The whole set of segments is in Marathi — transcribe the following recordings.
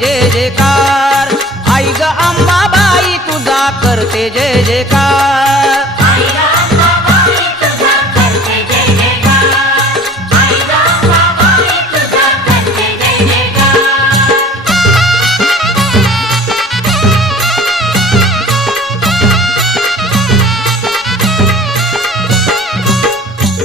जय जयकार, आई ग अंबाबाई तुझा करते जय जयकार।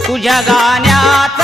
तुझ्या गाण्यात